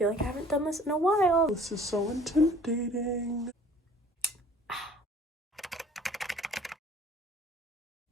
feel like I haven't done this in a while. This is so intimidating.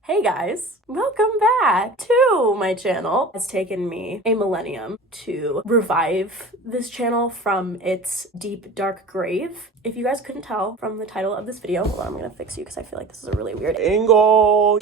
Hey guys, welcome back to my channel. It's taken me a millennium to revive this channel from its deep, dark grave. If you guys couldn't tell from the title of this video, hold on, I'm gonna fix you because I feel like this is a really weird Angle.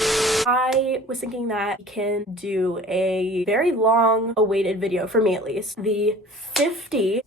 I was thinking that we can do a very long awaited video, for me at least, the 50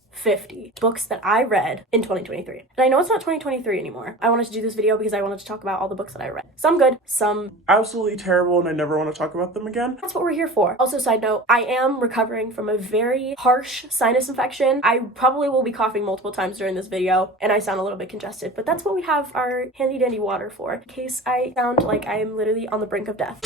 books that I read in 2023. And I know it's not 2023 anymore. I wanted to do this video because I wanted to talk about all the books that I read. Some good, some Absolutely terrible, and I never want to talk about them again. That's what we're here for. Also, side note, I am recovering from a very harsh sinus infection. I probably will be coughing multiple times during this video, and I sound a little bit congested, but that's what we have our handy dandy water for, in case I sound like I am literally on the brink of death.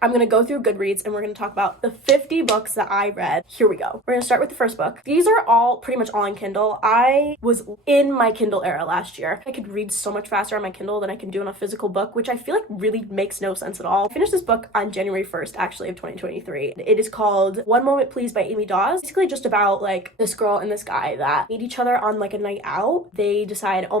I'm gonna go through Goodreads, and we're gonna talk about the 50 books that I read. Here we go. We're gonna start with the first book. These are all pretty much all on Kindle. I was in my Kindle era last year. I could read so much faster on my Kindle than I can do on a physical book, which I feel like really makes no sense at all. I finished this book on January 1st, actually, of 2023. It is called One Moment Please by Amy Dawes. Basically just about like this girl and this guy that meet each other on like a night out. They decide, oh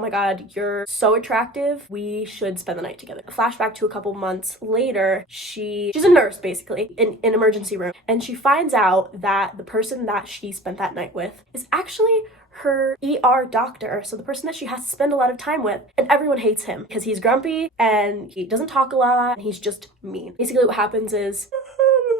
my god, you're so attractive, we should spend the night together. A flashback to a couple months later, she's a nurse basically in an emergency room, and she finds out that the person that she spent that night with is actually her ER doctor, so the person that she has to spend a lot of time with, and everyone hates him because he's grumpy and he doesn't talk a lot and he's just mean. Basically what happens is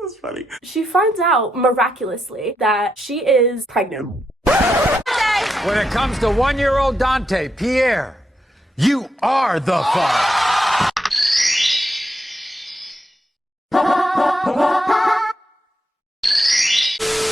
This is funny. she finds out miraculously that she is pregnant. When it comes to one-year-old Dante, Pierre, you are the father.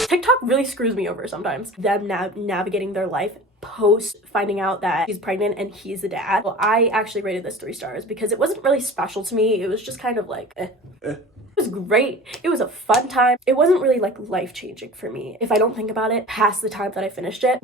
TikTok really screws me over sometimes. Them navigating their life post finding out that she's pregnant and he's the dad. Well, I actually rated this 3 stars because it wasn't really special to me. It was just kind of like, It was great. It was a fun time. It wasn't really like life-changing for me if I don't think about it past the time that I finished it.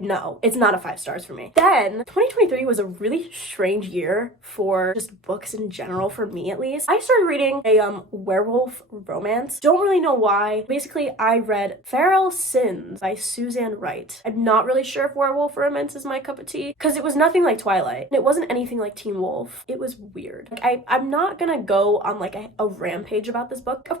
No, it's not a 5 stars for me. Then 2023 was a really strange year for just books in general, for me at least. I started reading a werewolf romance. Don't really know why. Basically, I read Feral Sins by Suzanne Wright. I'm not really sure if werewolf romance is my cup of tea because it was nothing like Twilight and it wasn't anything like Teen Wolf. It was weird. Like, I'm not gonna go on like a rampage about this book. Of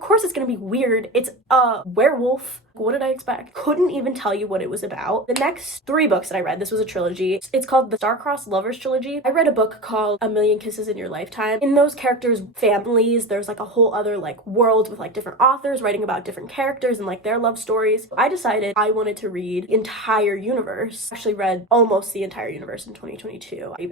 course it's gonna be weird. It's a werewolf. What did I expect? Couldn't even tell you what it was about. The next 3 books that I read, this was a trilogy. It's called the Star-Crossed Lovers Trilogy. I read a book called A Million Kisses in Your Lifetime. In those characters' families, there's like a whole other like world with like different authors writing about different characters and like their love stories. I decided I wanted to read the entire universe. I actually read almost the entire universe in 2022. I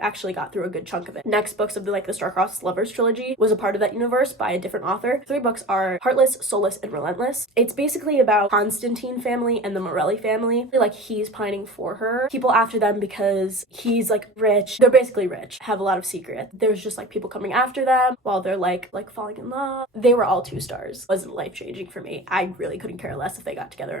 actually got through a good chunk of it. Next books of the Star-Crossed Lovers Trilogy was a part of that universe by a different author. 3 books are Heartless, Soulless, and Relentless. It's basically about Constantine family and the Morelli family. Like, he's pining for her. People after them because he's like rich. They're basically rich, have a lot of secrets. There's just like people coming after them while they're like falling in love. They were all 2 stars. It wasn't life-changing for me. I really couldn't care less if they got together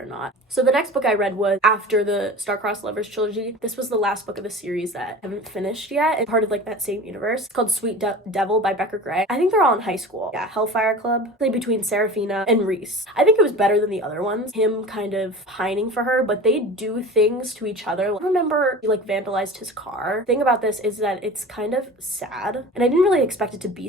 or not. So the next book I read was after the Star-Crossed Lovers Trilogy. This was the last book of the series that I haven't finished yet and part of like that same universe. It's called Sweet Devil by Becker Gray. I think they're all in high school. Yeah, Hellfire Club. Play between Serafina and Reese. I think it was better than the other ones. Him kind of pining for her, but they do things to each other. I remember he like vandalized his car. The thing about this is that it's kind of sad, and I didn't really expect it to be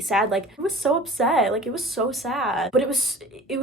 sad. Like, I was so upset. Like, it was so sad, but it was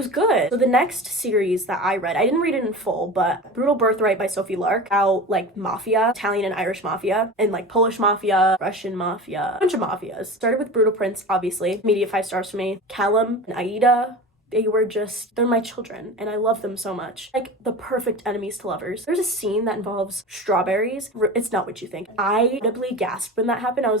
good. So the next series that I read, I didn't read it in full, but Brutal Birthright by Sophie Lark, about like mafia, Italian and Irish mafia, and like Polish mafia, Russian mafia, a bunch of mafias. Started with Brutal Prince, obviously. Immediate 5 stars for me. Callum and Aida, they're my children and I love them so much. Like, the perfect enemies to lovers. There's a scene that involves strawberries. It's not what you think. I audibly gasped when that happened. I was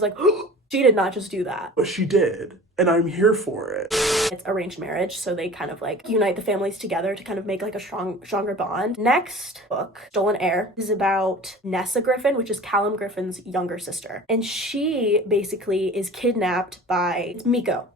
like, she did not just do that. But she did, and I'm here for it. It's arranged marriage, so they kind of like unite the families together to kind of make like a stronger bond. Next book, Stolen Heir, is about Nessa Griffin, which is Callum Griffin's younger sister. And she basically is kidnapped by Miko.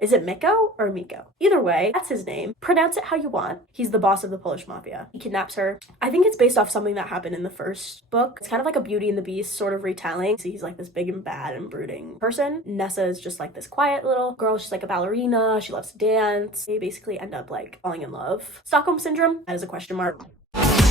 Is it Miko or Miko? Either way, that's his name. Pronounce it how you want. He's the boss of the Polish mafia. He kidnaps her. I think it's based off something that happened in the first book. It's kind of like a Beauty and the Beast sort of retelling. So he's like this big and bad and brooding person. Nessa is just like this quiet little girl. She's like a ballerina. She loves to dance. They basically end up like falling in love. Stockholm Syndrome? That is a question mark.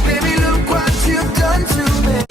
Baby, look what you've done to me.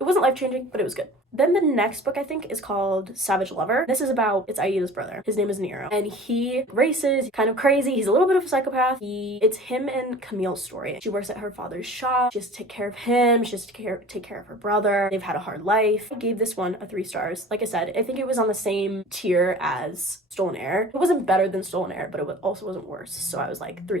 It wasn't life-changing, but it was good. Then the next book I think is called Savage Lover. This is about, it's Aida's brother. His name is Nero. And he races, he's kind of crazy. He's a little bit of a psychopath. It's him and Camille's story. She works at her father's shop. She has to take care of him. She has to take care of her brother. They've had a hard life. I gave this one a 3 stars. Like I said, I think it was on the same tier as Stolen Air. It wasn't better than Stolen Air, but it also wasn't worse. So I was like 3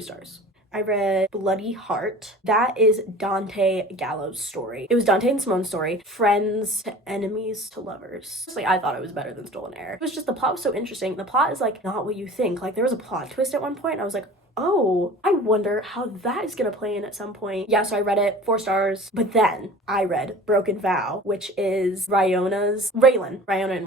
stars. I read Bloody Heart. That is Dante Gallo's story. It was Dante and Simone's story. Friends to enemies to lovers. Honestly, I thought it was better than Stolen Air. It was just, the plot was so interesting. The plot is like not what you think. Like there was a plot twist at one point and I was like, oh, I wonder how that is gonna play in at some point. Yeah, so I read it, 4 stars. But then I read Broken Vow, which is Ryona and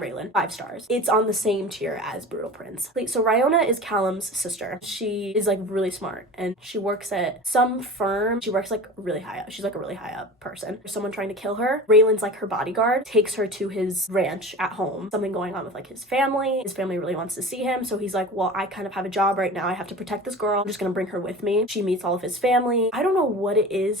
Raylan, 5 stars. It's on the same tier as Brutal Prince. So Ryona is Callum's sister. She is like really smart and she works at some firm. She works like really high up. She's like a really high up person. There's someone trying to kill her. Raylan's like her bodyguard, takes her to his ranch at home. Something going on with like his family. His family really wants to see him. So he's like, well, I kind of have a job right now. I have to protect this girl. I'm just gonna bring her with me. She meets all of his family. I don't know what it is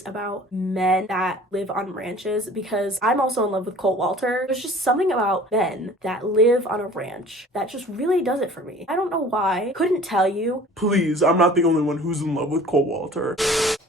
about men that live on ranches because I'm also in love with Colt Walter. There's just something about men that live on a ranch that just really does it for me. I don't know why. Couldn't tell you. Please, I'm not the only one who's in love with Colt Walter.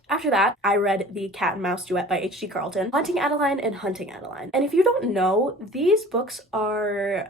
After that, I read The Cat and Mouse Duet by H.G. Carlton, Haunting Adeline and Hunting Adeline. And if you don't know, these books are...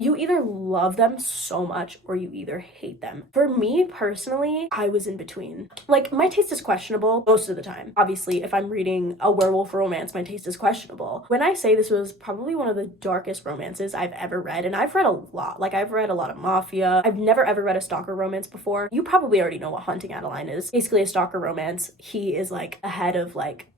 you either love them so much or you either hate them. For me personally, I was in between. Like, my taste is questionable most of the time. Obviously, if I'm reading a werewolf romance, my taste is questionable. When I say this was probably one of the darkest romances I've ever read, and I've read a lot. Like, I've read a lot of mafia. I've never ever read a stalker romance before. You probably already know what Haunting Adeline is. Basically a stalker romance. He is like a head of like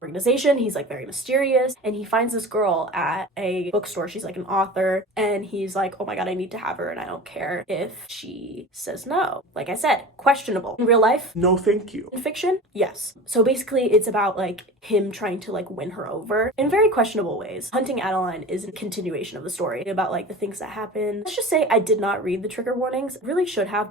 organization. He's like very mysterious, and he finds this girl at a bookstore. She's like an author, and he's like, oh my god, I need to have her and I don't care if she says no. Like I said, questionable. In real life, No, thank you. in fiction, yes. So basically it's about like him trying to like win her over in very questionable ways. Hunting Adeline is a continuation of the story about like the things that happen. Let's just say I did not read the trigger warnings. Really should have,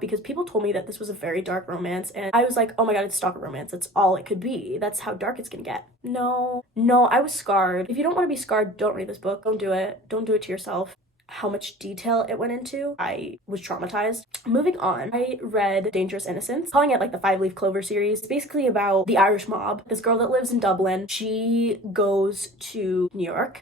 because people told me that this was a very dark romance and I was like, oh my god, it's stalker romance. That's all it could be. That's how dark it's gonna get. No, I was scarred. If you don't want to be scarred, don't read this book. Don't do it. Don't do it to yourself. How much detail it went into, I was traumatized. Moving on, I read Dangerous Innocence, calling it like the 5 Leaf Clover series. It's basically about the Irish mob. This girl that lives in Dublin, she goes to New York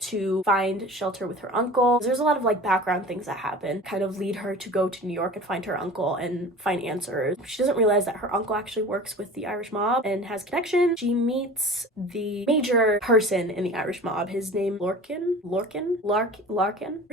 to find shelter with her uncle. There's a lot of like background things that happen, kind of lead her to go to New York and find her uncle and find answers. She doesn't realize that her uncle actually works with the Irish mob and has connection. She meets the major person in the Irish mob. His name Larkin. We're gonna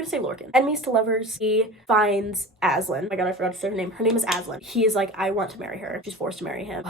say Larkin. Enemies to lovers. He finds Aslan. Oh my god, I forgot to say her name. Her name is Aslan. He is like, I want to marry her. She's forced to marry him.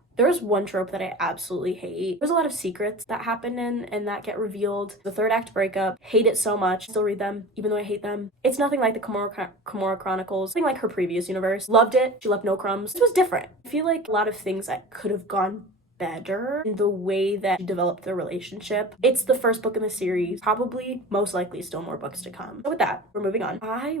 There's one trope that I absolutely hate. There's a lot of secrets that happen and that get revealed. The 3rd act breakup. Hate it so much. Still read them, even though I hate them. It's nothing like the Kimura Chronicles. Nothing like her previous universe. Loved it. She left no crumbs. This was different. I feel like a lot of things that could have gone better in the way that she developed their relationship. It's the first book in the series. Probably, most likely, still more books to come. So with that, we're moving on. I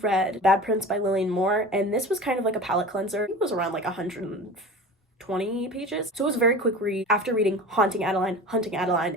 read Bad Prince by Lillian Moore, and this was kind of like a palate cleanser. It was around like 120 pages. So it was a very quick read. After reading Haunting Adeline,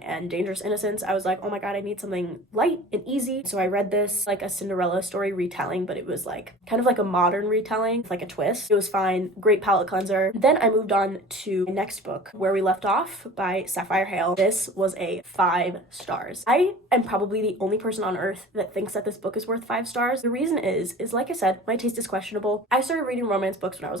and Dangerous Innocence, I was like, oh my god, I need something light and easy. So I read this like a Cinderella story retelling, but it was like kind of like a modern retelling with like a twist. It was fine. Great palate cleanser. Then I moved on to my next book, Where We Left Off by Sapphire Hale. This was a 5 stars. I am probably the only person on earth that thinks that this book is worth 5 stars. The reason is like I said, my taste is questionable. I started reading romance books when I was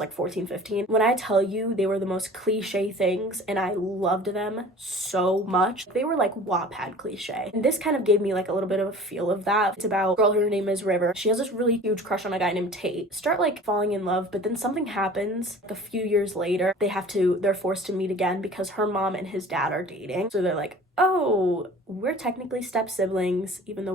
like 14, 15. When I tell you they were the most cliche things and I loved them so much. They were like Wattpad cliche. And this kind of gave me like a little bit of a feel of that. It's about a girl, her name is River. She has this really huge crush on a guy named Tate. Start like falling in love, but then something happens like, a few years later. They're forced to meet again because her mom and his dad are dating. So they're like, oh, we're technically step siblings, even though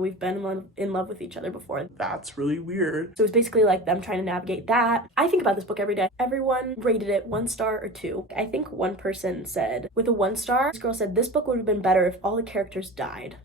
we've been in love with each other before. That's really weird. So it's basically like them trying to navigate that. I think about this book every day. Everyone rated it 1 star or 2. I think one person said, with a 1 star, this girl said, this book would have been better if all the characters died.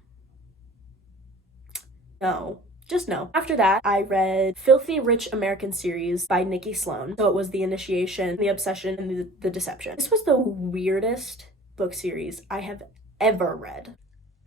No. Just no. After that, I read Filthy Rich American series by Nikki Sloan. So it was The Initiation, The Obsession, and The Deception. This was the weirdest book series I have ever read.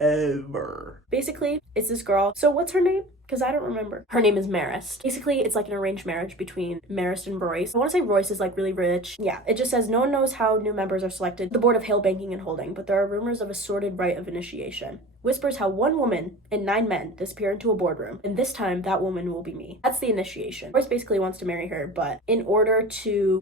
Ever. Basically, it's this girl. So what's her name? Because I don't remember. Her name is Marist. Basically, it's like an arranged marriage between Marist and Royce. I want to say Royce is like really rich. Yeah, it just says no one knows how new members are selected. The board of Hale Banking and Holding, but there are rumors of a sordid rite of initiation. Whispers how 1 woman and 9 men disappear into a boardroom, and this time that woman will be me. That's the initiation. Royce basically wants to marry her, but in order to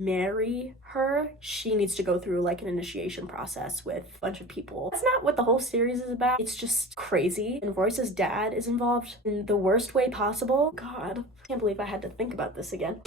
marry her, she needs to go through like an initiation process with a bunch of people. That's not what the whole series is about. It's just crazy, and Royce's dad is involved in the worst way possible. God, I can't believe I had to think about this again.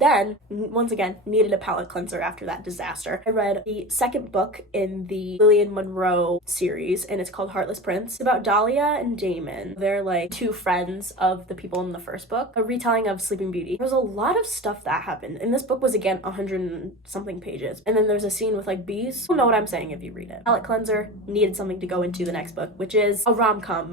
Then, once again, needed a palate cleanser after that disaster. I read the second book in the Lillian Monroe series, and it's called Heartless Prince. It's about Dahlia and Damon. They're like 2 friends of the people in the first book. A retelling of Sleeping Beauty. There's a lot of stuff that happened, and this book was again 100 and something pages. And then there's a scene with like bees. You'll know what I'm saying if you read it. Palate cleanser, needed something to go into the next book, which is a rom-com.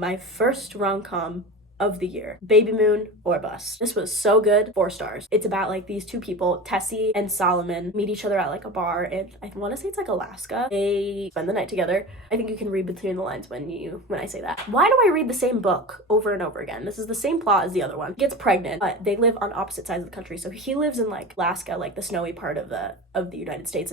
My first rom-com of the year. Baby Moon or Bust. This was so good. 4 stars. It's about like these 2 people, Tessie and Solomon, meet each other at like a bar in, I want to say it's like Alaska. They spend the night together. I think you can read between the lines when I say that. Why do I read the same book over and over again? This is the same plot as the other one. He gets pregnant, but they live on opposite sides of the country. So he lives in like Alaska, like the snowy part of the United States,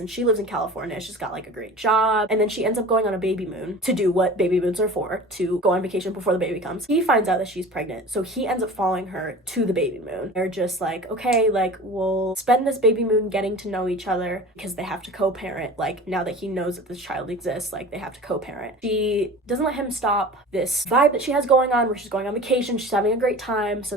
and she lives in California. She's got like a great job, and then she ends up going on a baby moon to do what baby moons are for, to go on vacation before the baby comes. He finds out that she's pregnant, so he ends up following her to the baby moon. They're just like, okay, like we'll spend this baby moon getting to know each other because they have to co-parent. Like now that he knows that this child exists, like they have to co-parent. She doesn't let him stop this vibe that she has going on where she's going on vacation, she's having a great time, so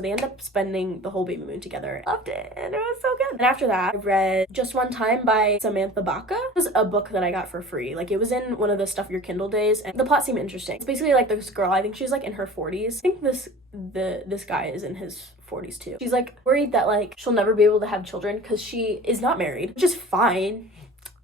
they end up spending the whole baby moon together. Loved it, and it was so good. And after that, I read Just One Time by Samantha Baca. It was a book that I got for free. Like it was in one of the Stuff Your Kindle days, and the plot seemed interesting. It's basically like this girl, I think she's like in her 40s. I think this guy is in his 40s too. She's like worried that like she'll never be able to have children because she is not married, which is fine.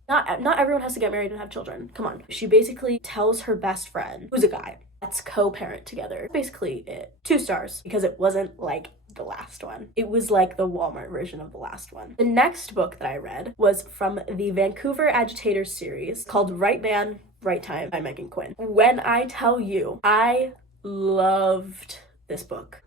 Not everyone has to get married and have children. Come on. She basically tells her best friend, who's a guy, let's co-parent together. Basically it. 2 stars because it wasn't like the last one. It was like the Walmart version of the last one. The next book that I read was from the Vancouver Agitators series called Right Man, Right Time by Megan Quinn. When I tell you, I loved this book.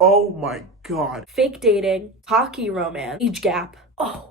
Oh my god. Fake dating, hockey romance, age gap. Oh.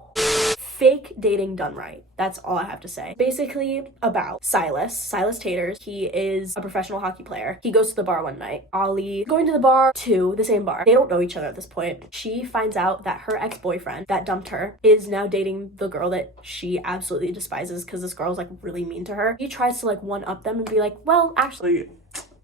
Fake dating done right. That's all I have to say. Basically about Silas Taters. He is a professional hockey player. He goes to the bar one night. Ollie going to the bar too, the same bar. They don't know each other at this point. She finds out that her ex-boyfriend that dumped her is now dating the girl that she absolutely despises because this girl's like really mean to her. He tries to like one-up them and be like, well, actually,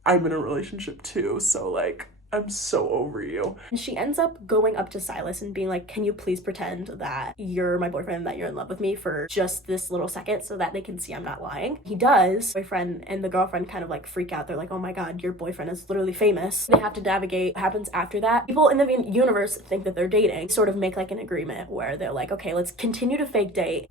I'm in a relationship too, so like I'm so over you. And she ends up going up to Silas and being like, can you please pretend that you're my boyfriend, that you're in love with me for just this little second so that they can see I'm not lying. He does. Boyfriend and the girlfriend kind of like freak out. They're like, oh my god, your boyfriend is literally famous. They have to navigate what happens after that. People in the universe think that they're dating, sort of make like an agreement where they're like, okay, let's continue to fake date,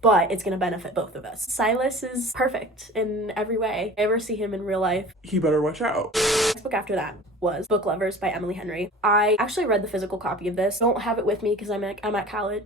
but it's gonna benefit both of us. Silas is perfect in every way. If I ever see him in real life, He better watch out. next book after that was Book Lovers by Emily Henry. I actually read the physical copy of this. I don't have it with me because I'm at college.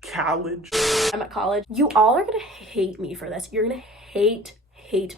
College. I'm at college. You all are gonna hate me for this. You're gonna hate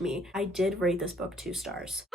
me. I did rate this book 2 stars.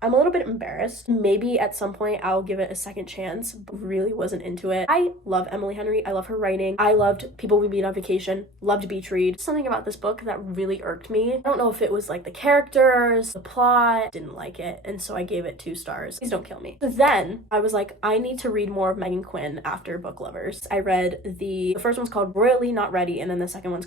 I'm a little bit embarrassed. Maybe at some point I'll give it a second chance, but really wasn't into it. I love Emily Henry. I love her writing. I loved People We Meet on Vacation. Loved Beach Read. Something about this book that really irked me. I don't know if it was like the characters, the plot. Didn't like it, and so I gave it 2 stars. Please don't kill me. So then I was like, I need to read more of Megan Quinn after Book Lovers. I read the first one's called Royally Not Ready, and then the second one's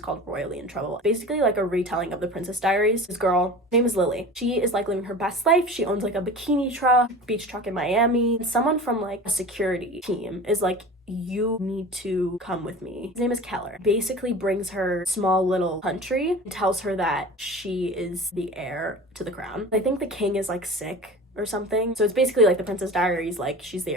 called Royally in Trouble. Basically like a retelling of the Princess Diaries. This girl, her name is Lily. She is like living her best life. She owns like a bikini truck, beach truck in Miami. Someone from like a security team is like, you need to come with me. His name is Keller. Basically brings her small little country and tells her that she is the heir to the crown. I think the king is like sick or something. So it's basically like the Princess Diaries, like she's the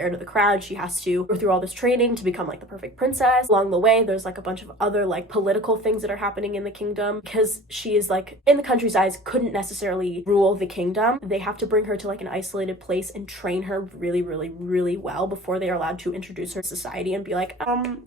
heir to the crown. She has to go through all this training to become like the perfect princess. Along the way, there's like a bunch of other like political things that are happening in the kingdom because she is like in the country's eyes couldn't necessarily rule the kingdom. They have to bring her to like an isolated place and train her really, really, really well before they are allowed to introduce her to society and be like,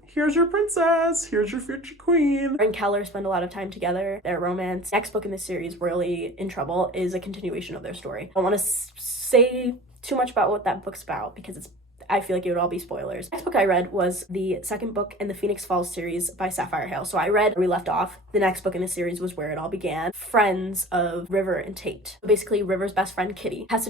here's your princess, here's your future queen. her and Keller spend a lot of time together. Their romance. Next book in this series, Royally in Trouble, is a continuation of their story. I don't want to say too much about what that book's about because I feel like it would all be spoilers. Next book I read was the second book in the Phoenix Falls series by Sapphire Hale. So I read where we left off. The next book in the series was where it all began. Friends of River and Tate. Basically, River's best friend, Kitty, has to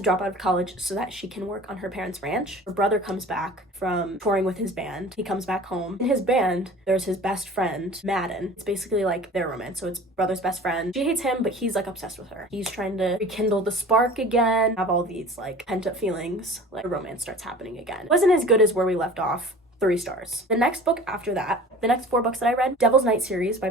drop out of college so that she can work on her parents' ranch. Her brother comes back from touring with his band. He comes back home. In his band, there's his best friend, Madden. It's basically like their romance. So it's brother's best friend. She hates him, but he's like obsessed with her. He's trying to rekindle the spark again, have all these like pent up feelings. Like romance starts happening again. It wasn't as good as where we left off. 3 stars. The next book after that, the next 4 books that I read, Devil's Night series by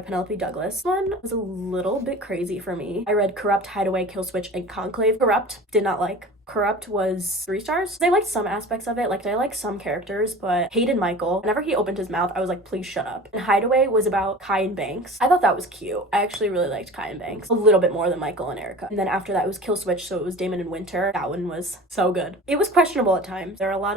Penelope Douglas. This one was a little bit crazy for me. I read Corrupt, Hideaway, Kill Switch, and Conclave. Corrupt, did not like. Corrupt was 3 stars. I liked some aspects of it, like I liked some characters, but hated Michael. Whenever he opened his mouth, I was like, please shut up. And Hideaway was about Kai and Banks. I thought that was cute. I actually really liked Kai and Banks a little bit more than Michael and Erica. And then after that, it was Kill Switch, so it was Damon and Winter. That one was so good. It was questionable at times. There are a lot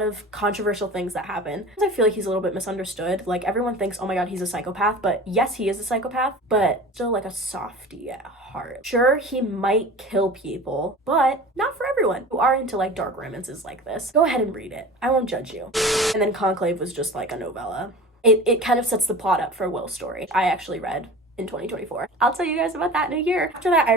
of controversial things that happen. I feel like he's a little bit misunderstood. Like everyone thinks, oh my god, he's a psychopath, but yes, he is a psychopath, but still like a softie at heart. Sure, he might kill people, but not for everyone who are into like dark romances like this. Go ahead and read it. I won't judge you. And then Conclave was just like a novella. It kind of sets the plot up for Will's story. I actually read in 2024. I'll tell you guys about that in a year. After that, I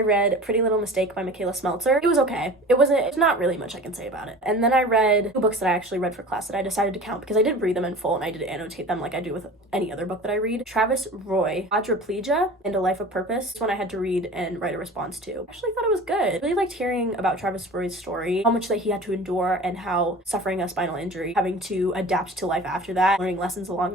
read Pretty Little Mistake by Michaela Smeltzer. It was okay. It's not really much I can say about it. And then I read 2 books that I actually read for class that I decided to count because I did read them in full and I did annotate them like I do with any other book that I read. Travis Roy, Quadriplegia and A Life of Purpose. This one I had to read and write a response to. I actually thought it was good. I really liked hearing about Travis Roy's story, how much that he had to endure and how suffering a spinal injury, having to adapt to life after that, learning lessons along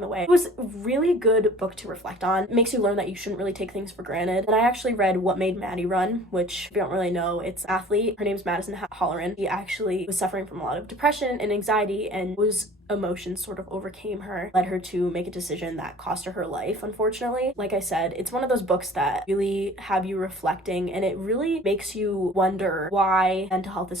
the way. It was a really good book to reflect on. It makes you learn that you shouldn't really take things for granted. And I actually read What Made Maddie Run, which if you don't really know, it's an athlete. Her name's Madison Holleran. She actually was suffering from a lot of depression and anxiety and was emotions sort of overcame her, led her to make a decision that cost her life, unfortunately. Like I said, it's one of those books that really have you reflecting and it really makes you wonder why mental health is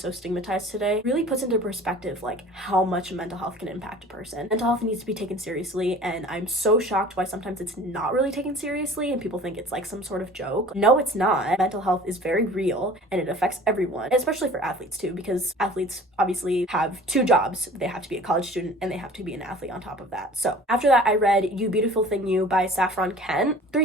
so stigmatized today. It really puts into perspective like how much mental health can impact a person. Mental health needs to be taken seriously and I'm so shocked why sometimes it's not really taken seriously and people think it's like some sort of joke. No, it's not. Mental health is very real and it affects everyone, especially for athletes too, because athletes obviously have 2 jobs. They have to be a college student and they have to be an athlete on top of that. So after that, I read You Beautiful Thing You by Saffron Kent. 3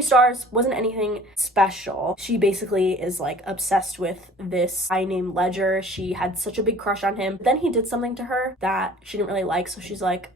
stars, wasn't anything special. She basically is like obsessed with this guy named Ledger. She had such a big crush on him. But then he did something to her that she didn't really like. So she's like,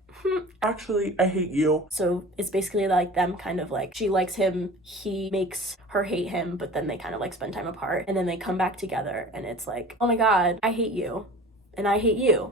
actually, I hate you. So it's basically like them kind of like, she likes him, he makes her hate him, but then they kind of like spend time apart. And then they come back together and it's like, oh my god, I hate you. And I hate you.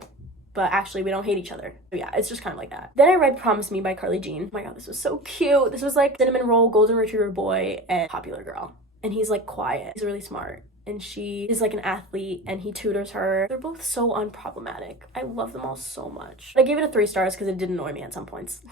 But actually we don't hate each other. So yeah, it's just kind of like that. Then I read Promise Me by Carly Jean. Oh my god, this was so cute. This was like cinnamon roll, golden retriever boy, and popular girl. And he's like quiet. He's really smart. And she is like an athlete and he tutors her. They're both so unproblematic. I love them all so much. I gave it a 3 stars because it did annoy me at some points.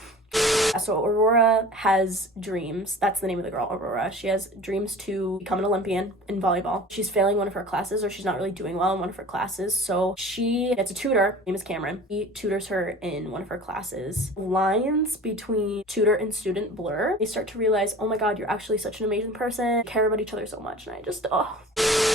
So Aurora has dreams. That's the name of the girl, Aurora. She has dreams to become an Olympian in volleyball. She's failing one of her classes or she's not really doing well in one of her classes. So she gets a tutor. Her name is Cameron. He tutors her in one of her classes. Lines between tutor and student blur. They start to realize, oh my god, you're actually such an amazing person. You care about each other so much. And I just, oh.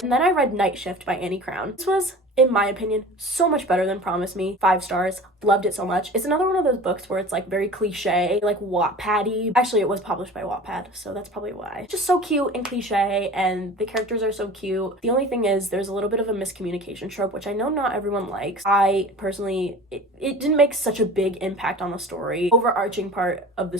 And then I read Night Shift by Annie Crown. This was, in my opinion, so much better than Promise Me. 5 stars. Loved it so much. It's another one of those books where it's like very cliche, like Wattpad-y. Actually, it was published by Wattpad, so that's probably why. Just so cute and cliche, and the characters are so cute. The only thing is there's a little bit of a miscommunication trope, which I know not everyone likes. I personally, it didn't make such a big impact on the story. Overarching part of the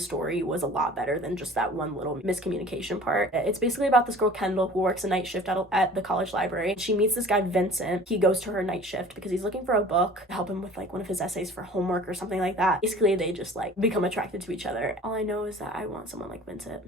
story was a lot better than just that one little miscommunication part. It's basically about this girl, Kendall, who works a night shift at the college library. She meets this guy, Vincent. He goes to her night shift because he's looking for a book to help him with like one of his essays for homework or something like that. Basically, they just like become attracted to each other. All I know is that I want someone like Vincent.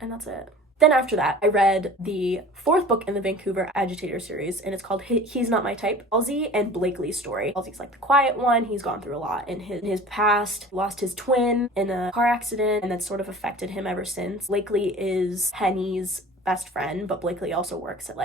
And that's it. Then after that, I read the 4th book in the Vancouver Agitator series, and it's called He's Not My Type, Halsey and Blakely's story. Halsey's like the quiet one. He's gone through a lot in his past, lost his twin in a car accident, and that's sort of affected him ever since. Blakely is Henny's best friend, but Blakely also works at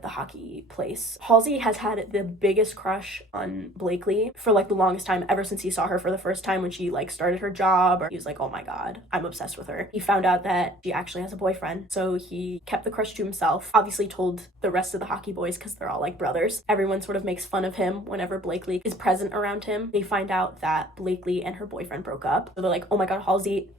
the hockey place. Halsey has had the biggest crush on Blakely for like the longest time, ever since he saw her for the first time when she like started her job, or he was like, oh my god, I'm obsessed with her. He found out that she actually has a boyfriend, so he kept the crush to himself, obviously told the rest of the hockey boys because they're all like brothers. Everyone sort of makes fun of him whenever Blakely is present around him. They find out that Blakely and her boyfriend broke up, so they're like, oh my god, Halsey,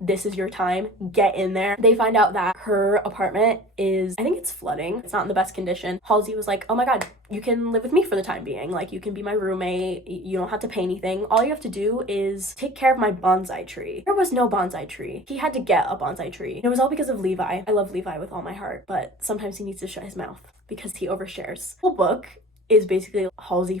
this is your time, get in there. They find out that her apartment is, I think it's flooding. It's not in the best condition. Halsey was like, oh my god, you can live with me for the time being. Like, you can be my roommate. You don't have to pay anything. All you have to do is take care of my bonsai tree. There was no bonsai tree. He had to get a bonsai tree. It was all because of Levi. I love Levi with all my heart, but sometimes he needs to shut his mouth because he overshares. The whole book is basically Halsey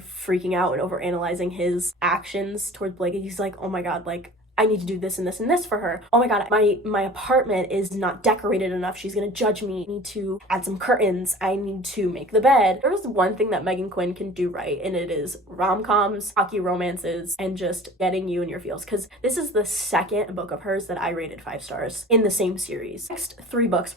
freaking out and overanalyzing his actions towards Blake. He's like, oh my god, like, I need to do this and this and this for her. Oh my god, my apartment is not decorated enough. She's gonna judge me. I need to add some curtains. I need to make the bed. There's one thing that Megan Quinn can do right, and it is rom-coms, hockey romances, and just getting you in your feels. Because this is the 2nd book of hers that I rated 5 stars in the same series. Next 3 books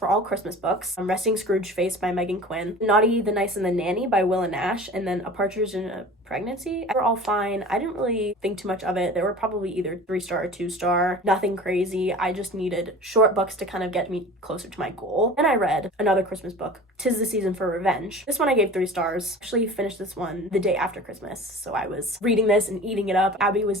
were all Christmas books. Resting Scrooge Face by Megan Quinn, Naughty, the Nice, and the Nanny by Will and Nash, and then A Partridge in a Pregnancy. They were all fine. I didn't really think too much of it. They were probably either 3-star or 2-star. Nothing crazy. I just needed short books to kind of get me closer to my goal. Then I read another Christmas book, 'Tis the Season for Revenge. This one I gave 3 stars. Actually finished this one the day after Christmas, so I was reading this and eating it up. Abby was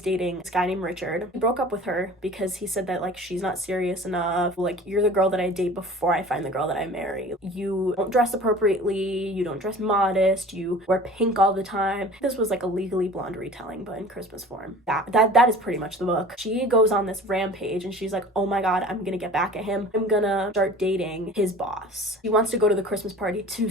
dating this guy named Richard. He broke up with her because he said that like she's not serious enough. Like, you're the girl that I date before I find the girl that I marry. You don't dress appropriately. You don't dress modest. You wear pink all the time. This was like a Legally Blonde retelling, but in Christmas form. That is pretty much the book. She goes on this rampage and she's like, oh my god, I'm gonna get back at him. I'm gonna start dating his boss. She wants to go to the Christmas party to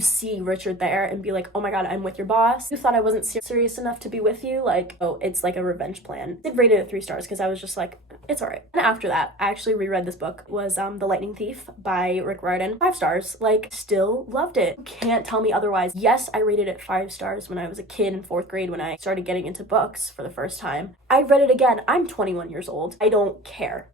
see Richard there and be like, oh my god, I'm with your boss. You thought I wasn't serious enough to be with you? Like, oh, it's like a revenge plan. I did rate it at 3 stars because I was just like, it's alright. And after that, I actually reread this book. It was The Lightning Thief by Rick Riordan. 5 stars. Like, still loved it. You can't tell me otherwise. Yes, I rated it 5 stars when I was a kid in 4th grade when I started getting into books for the first time. I read it again. I'm 21 years old. I don't care.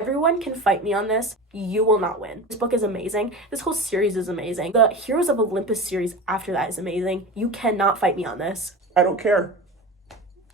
Everyone can fight me on this. You will not win. This book is amazing. This whole series is amazing. The Heroes of Olympus series after that is amazing. You cannot fight me on this. I don't care.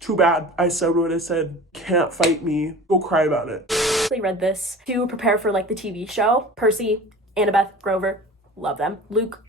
Too bad. I said what I said. Can't fight me. Go cry about it. I read this to prepare for like the TV show. Percy, Annabeth, Grover, love them. Luke.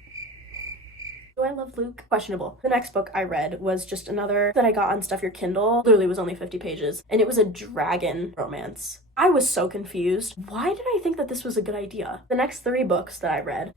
Do I love Luke? Questionable. The next book I read was just another that I got on Stuff Your Kindle. Literally was only 50 pages. And it was a dragon romance. I was so confused. Why did I think that this was a good idea? The next 3 books that I read.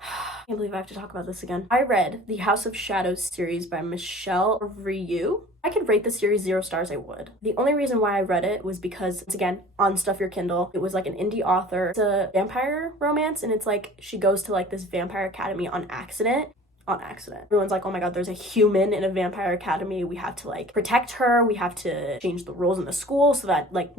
I can't believe I have to talk about this again. I read the House of Shadows series by Michelle Ryu. I could rate the series 0 stars, I would. The only reason why I read it was because it's, again, on Stuff Your Kindle. It was like an indie author. It's a vampire romance, and it's like she goes to like this vampire academy on accident. Everyone's like, oh my god, there's a human in a vampire academy. We have to like protect her. We have to change the rules in the school so that like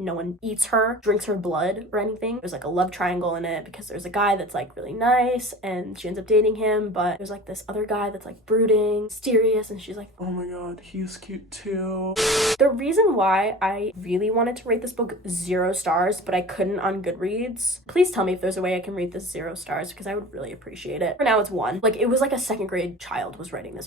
no one eats her, drinks her blood or anything. There's like a love triangle in it because there's a guy that's like really nice and she ends up dating him, but there's like this other guy that's like brooding, mysterious, and she's like, oh my god, he's cute too. The reason why I really wanted to rate this book 0 stars, but I couldn't on Goodreads, please tell me if there's a way I can rate this 0 stars because I would really appreciate it. For now, it's 1. Like, it was like a 2nd grade child was writing this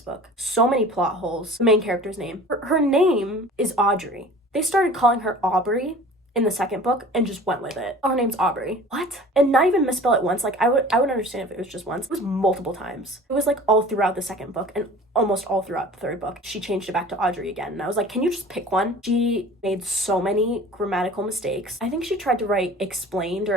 book. So many plot holes. The main character's name. Her name is Audrey. They started calling her Aubrey in the 2nd book and just went with it. Oh, her name's Aubrey. What? And not even misspell it once. Like, I would understand if it was just once. It was multiple times. It was like all throughout the 2nd book and almost all throughout the 3rd book. She changed it back to Audrey again. And I was like, can you just pick one? She made so many grammatical mistakes. I think she tried to write explained or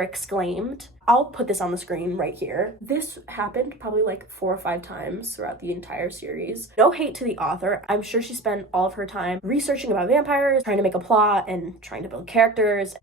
exclaimed. I'll put this on the screen right here. This happened probably like 4 or 5 times throughout the entire series. No hate to the author. I'm sure she spent all of her time researching about vampires, trying to make a plot, and trying to build characters.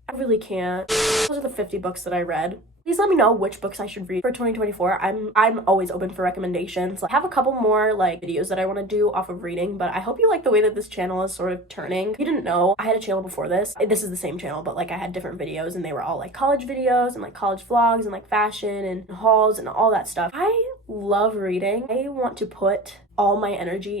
I really can't. Those are the 50 books that I read. Please let me know which books I should read for 2024. I'm always open for recommendations. I have a couple more like videos that I want to do off of reading, but I hope you like the way that this channel is sort of turning. If you didn't know, I had a channel before this. This is the same channel, but like I had different videos and they were all like college videos and like college vlogs and like fashion and hauls and all that stuff. I love reading. I want to put all my energy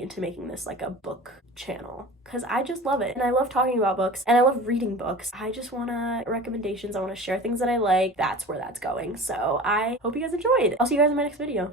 into making this like a book channel because I just love it and I love talking about books and I love reading books. I just want to recommendations. I want to share things that I like. That's where that's going. So I hope you guys enjoyed. I'll see you guys in my next video.